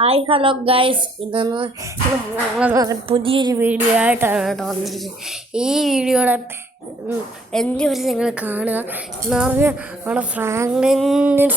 Hi hello guys, ഇതൊന്ന് ഞങ്ങൾ പുതിയൊരു വീഡിയോ ആയിട്ടാണ് കേട്ടോ വന്നിരിക്കുന്നത്. ഈ വീഡിയോയുടെ എൻ്റെ ഒരു നിങ്ങൾ കാണുക എന്ന് പറഞ്ഞാൽ നമ്മുടെ ഫ്രാങ്ക്ലിന്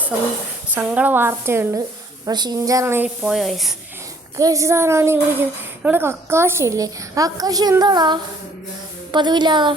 സങ്കട വാർത്തയുണ്ട്. ഷിൻചാനാണെങ്കിൽ പോയ ഗൈസ് ഇതാരാണ് ഈ വിളിക്കുന്നത്? ഇവിടെ കക്കാശില്ലേ? കക്കാശി എന്താടാ പതിവില്ലാതെ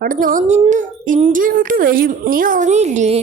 അവിടെ ഞാൻ നിന്ന് ഇന്ത്യയിലോട്ട് വരും, നീ അറിഞ്ഞില്ലേ?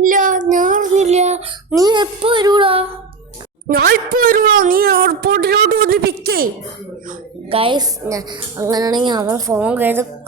ഇല്ല, ഞാൻ അറിഞ്ഞില്ല. നീ എപ്പോൾ വരൂടാ? ഞാൻ ഇപ്പോൾ വരുവാ, നീ എയർപോർട്ടിലോട്ട് വന്ന് പിക്കേ ഗൈസ്. അങ്ങനെയാണെങ്കിൽ അവൻ ഫോൺ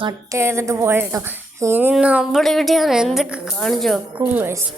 കട്ട് ചെയ്തിട്ട് പോയിട്ടോ. ഇനി നമ്മുടെ വീട്ടിൽ എന്തൊക്കെ കാണിച്ചു വെക്കും ഗൈസ്.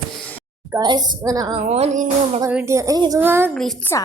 ഗൈസ് അങ്ങനെ അവൻ ഇനി നമ്മുടെ വീട്ടിൽ ഇതാ ഗ്ലിച്ചാ.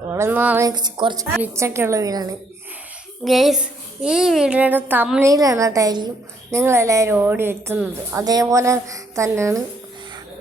ഇവിടെ നിന്ന് അവൻ കുറച്ച് ഗ്ലിച്ചൊക്കെ ഉള്ള വീടാണ് ഗൈസ്. ഈ വീഡിയോയുടെ തമ്മിൽ എന്നിട്ടായിരിക്കും നിങ്ങളെല്ലാവരും ഓടി എത്തുന്നത്. അതേപോലെ തന്നെയാണ്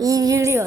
ഈ വീഡിയോ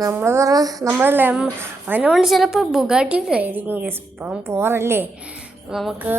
നമ്മളെ അതിനുവേണ്ടി ചിലപ്പോൾ ബുഗാട്ടിയൊക്കെ ആയിരിക്കും ഗൈസ്. ഇപ്പം പോറല്ലേ, നമുക്ക്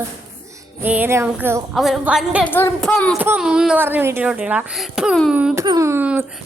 അവർ വണ്ടി എടുത്തോണ്ട് പം പം എന്ന് പറഞ്ഞ് വീട്ടിലോട്ട് ഇടാം.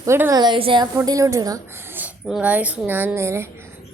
വീടില്ല ഗൈസ്, എയർപോർട്ടിലോട്ട് ഇടാം ഗൈസ്. ഞാൻ നേരെ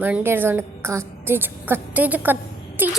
വണ്ടി എടുത്തോണ്ട് കത്തിച്ച്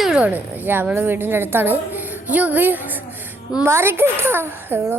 വിടുവാണ്. പക്ഷേ അവളുടെ വീടിൻ്റെ അടുത്താണ്. അയ്യോ മരക്കിട്ടാ എവിടെ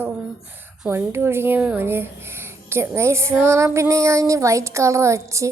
വണ്ടി ഒഴിഞ്ഞ ഗൈസ്. പിന്നെ ഞാൻ ഇനി വൈറ്റ് കളർ വെച്ച്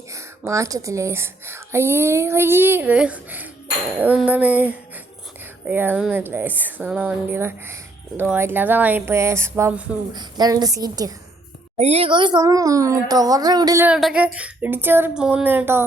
മാറ്റത്തില്ല ഗൈസ്. അയ്യേ എന്താണ് അതൊന്നുമില്ല ഗൈസ്. നമ്മുടെ വണ്ടിയുടെ എന്തോ ഇല്ലാതെ വാങ്ങിപ്പോയി രണ്ട് സീറ്റ്. അയ്യോ ഗൈസ്, നമ്മൾ ടവറിൻ്റെ വീട്ടിലോട്ടൊക്കെ ഇടിച്ചേറി പോകുന്നു കേട്ടോ.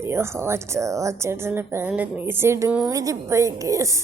അയ്യോ അച്ചേട്ടൻ്റെ പാൻറ് നീസിട്ട് ഊരിപ്പോയി ഗൈസ്.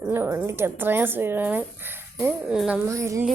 എൻ്റെ വണ്ടിക്ക് അത്രയും സ്പീഡാണ്. നമ്മൾ ഇങ്ങനെ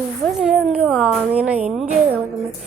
എൻജോയ് നടക്കുന്നത്.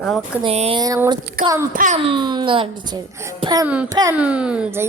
നമുക്ക് നേരെ അങ്ങോട്ട് എന്ന് പറഞ്ഞിട്ട്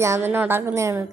ഞാൻ തന്നെ ഉണ്ടാക്കുന്നതാണ്.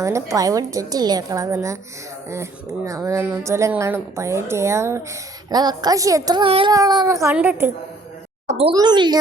അവൻ്റെ പ്രൈവറ്റ് ജെറ്റില്ലേ കിടക്കുന്ന, അവനൊന്നത്തോലും കാണും പ്രൈവറ്റ് ചെയ്യാൻ. എടാ കക്കാശി, എത്ര നേരമാണ് കണ്ടിട്ട്? അതൊന്നുമില്ല.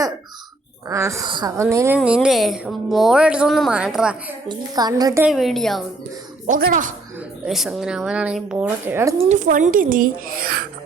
ഒന്നിലും നിൻ്റെ ബോൾ എടുത്തൊന്ന് മാറ്ററാ, എനിക്ക് കണ്ടിട്ടേ പേടിയാവും. ഓക്കെടാ ഗൈസ്. അങ്ങനെ അവനാണെങ്കിൽ ബോളൊക്കെ എടാ നിൻ്റെ വണ്ടി എന്തി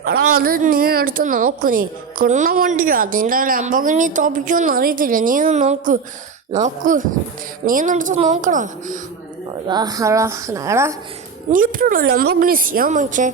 എടാ, അത് നീ എടുത്ത് നോക്ക്. നീ കിണ്ണ വണ്ടിയാ, അതിൻ്റെ ലംബോർഗിനി തോപ്പിക്കുമെന്ന് അറിയത്തില്ല. നീ ഒന്ന് നോക്ക് നീ ഒന്നെടുത്ത് നോക്കടാ. എടാ നീ എപ്പോഴുള്ളൂ ലംബോർഗിനി ചെയ്യാൻ വാങ്ങിച്ചേ?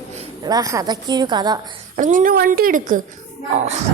എടാ അതൊക്കെ ഒരു കഥ. എടാ നിൻ്റെ വണ്ടി എടുക്ക്.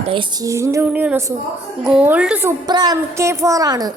ഗൈസ് ഇതിൻ്റെ വണ്ടിയാണ് ഗോൾഡ് സൂപ്പർ MK4 ആണ്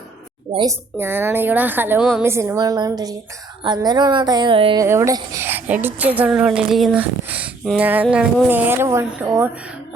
ഗൈസ്. ഞാനാണെങ്കിൽ ഇവിടെ ഹലോ മമ്മി സിനിമ കണ്ടുകൊണ്ടിരിക്കുന്നത്. അന്നേരമാണ് കേട്ടോ എവിടെ എഡിറ്റ് ചെയ്തുകൊണ്ടിരിക്കുന്നത്. ഞാനാണെങ്കിൽ നേരെ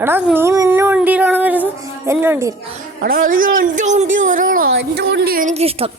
എടാ നീ നിൻ്റെ വണ്ടിയിലാണ് വരുന്നത്? എൻ്റെ വണ്ടിയിൽ എടാ അത് എൻ്റെ വണ്ടി വരോളാ, എൻ്റെ വണ്ടി എനിക്കിഷ്ടം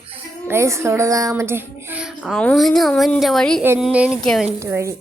ഗൈസ്. അവിടെ മറ്റേ അവൻ്റെ വഴി, എനിക്ക് അവൻ്റെ വഴി,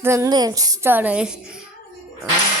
ഇതെന്ത് ഇഷ്ടമാണ് ഗൈസ്.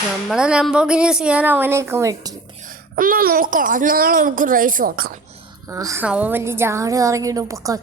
നമ്മളെ ലംബോർഗിനി ചെയ്യാൻ അവനെയൊക്കെ പറ്റി. എന്നാൽ നോക്കാം, നാളെ നമുക്ക് റേസ് നോക്കാം. അവൻ വലിയ ജാടി ഇറങ്ങിയിടും പൊക്കാൻ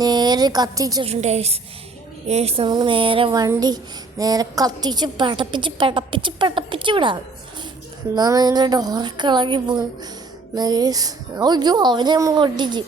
നേരെ കത്തിച്ചിട്ടുണ്ട് ഗൈസ്. നമുക്ക് നേരെ വണ്ടി നേരെ കത്തിച്ച് പെടപ്പിച്ച് വിടാം. എന്താണ് ഇതിൻ്റെ ഡോറൊക്കെ ഇളകി പോകും ഗൈസ്. അയ്യോ അവനെ നമ്മൾ ഒട്ടിച്ച്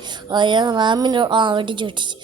റാമിൻ്റെ വെട്ടിച്ച്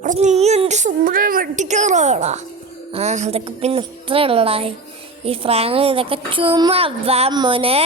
അവിടെ നീ എൻ്റെ സുബ്രയെ വെട്ടിക്കാറാടാ. അതൊക്കെ പിന്നെ ഇത്ര ഉള്ളടാ ഈ ഫ്രാങ്കിന്, ഇതൊക്കെ ചുമ്മാ മോനെ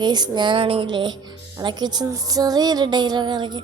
ഗൈസ്. ഞാനാണെങ്കിലേ ഇടയ്ക്ക് വെച്ച് ചെറിയൊരു ഡയലോഗ് ഇറക്കി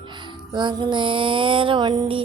നമുക്ക് നേരെ വണ്ടി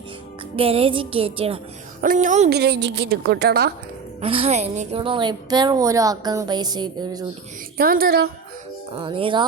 ഗരേജിൽ കയറ്റിയിടാം. അവിടെ ഞാൻ ഗരേജിൽ കയറ്റിക്കോട്ടടാ. എടാ എനിക്കിവിടെ റിപ്പയർ പോലും ആക്കാൻ പൈസ ഒരു ജോലി ഞാൻ തരാം. നീതാ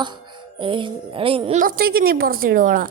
എടാ ഇന്നത്തേക്ക് നീ പുറത്തിടുവാടാ.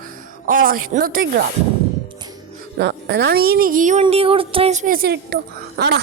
ഇന്നത്തേക്കിടാം. എന്നാ നീ ഈ വണ്ടി കൂടെ ഇത്രയും സ്പേസിൽ ഇട്ടോ ആടാ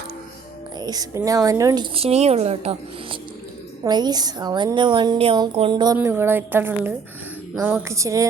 ഗൈസ്. പിന്നെ അവൻ്റെ വണ്ടി ഇച്ചിനിയുള്ളൂ കേട്ടോ ഗൈസ്. അവൻ്റെ വണ്ടി അവൻ കൊണ്ടുവന്ന് ഇവിടെ ഇട്ടിട്ടുണ്ട്. നമുക്ക് ഇച്ചിരി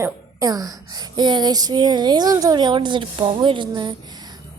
ഗൈസ് ഏതെന്തോടി അവിടെ ഇച്ചിരി പുക വരുന്നത്.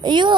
അയ്യോ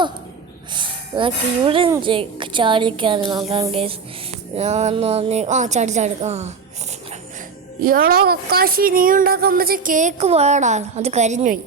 നമുക്ക് ഇവിടെ ചാടിക്കാതെ നോക്കാം ഗൈസ്. ഞാൻ പറഞ്ഞ് ചാടി ഇയാളോ കക്കാശി, നീ ഉണ്ടാക്കുമ്പോൾ കേക്ക് പോയടാ, അത് കരിഞ്ഞുപോയി.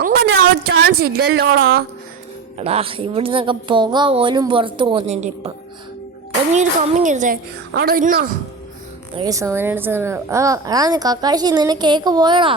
അങ്ങനെ ആ ചാൻസ് ഇല്ലല്ലോടാ. എടാ ഇവിടെ നിന്നൊക്കെ പുക പോലും പുറത്ത് പോകുന്നുണ്ട് ഇപ്പം. നീ ഒരു കമ്മിങ് എടുത്തേ അവിടെ ഇന്നാ ഗൈസ്. അവനെടുത്ത് എടാ നീ കക്കാശി നിന്നെ കേക്ക് പോയടാ.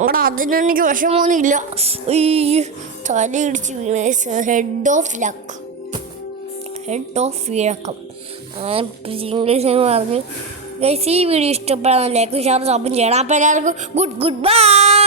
അവിടെ അതിനെനിക്ക് വിഷമമൊന്നും ഇല്ല. ഈ തല ഇടിച്ച് വീണ ഹെഡ് ഓഫ് വിഴക്കം ഇംഗ്ലീഷ് പറഞ്ഞ് ഗൈസ് ഈ വീഡിയോ ഇഷ്ടപ്പെടാൻ ലൈക്കും ഷെയറും സബും ചെയ്യണം. അപ്പോൾ എല്ലാവർക്കും ഗുഡ് ബൈ.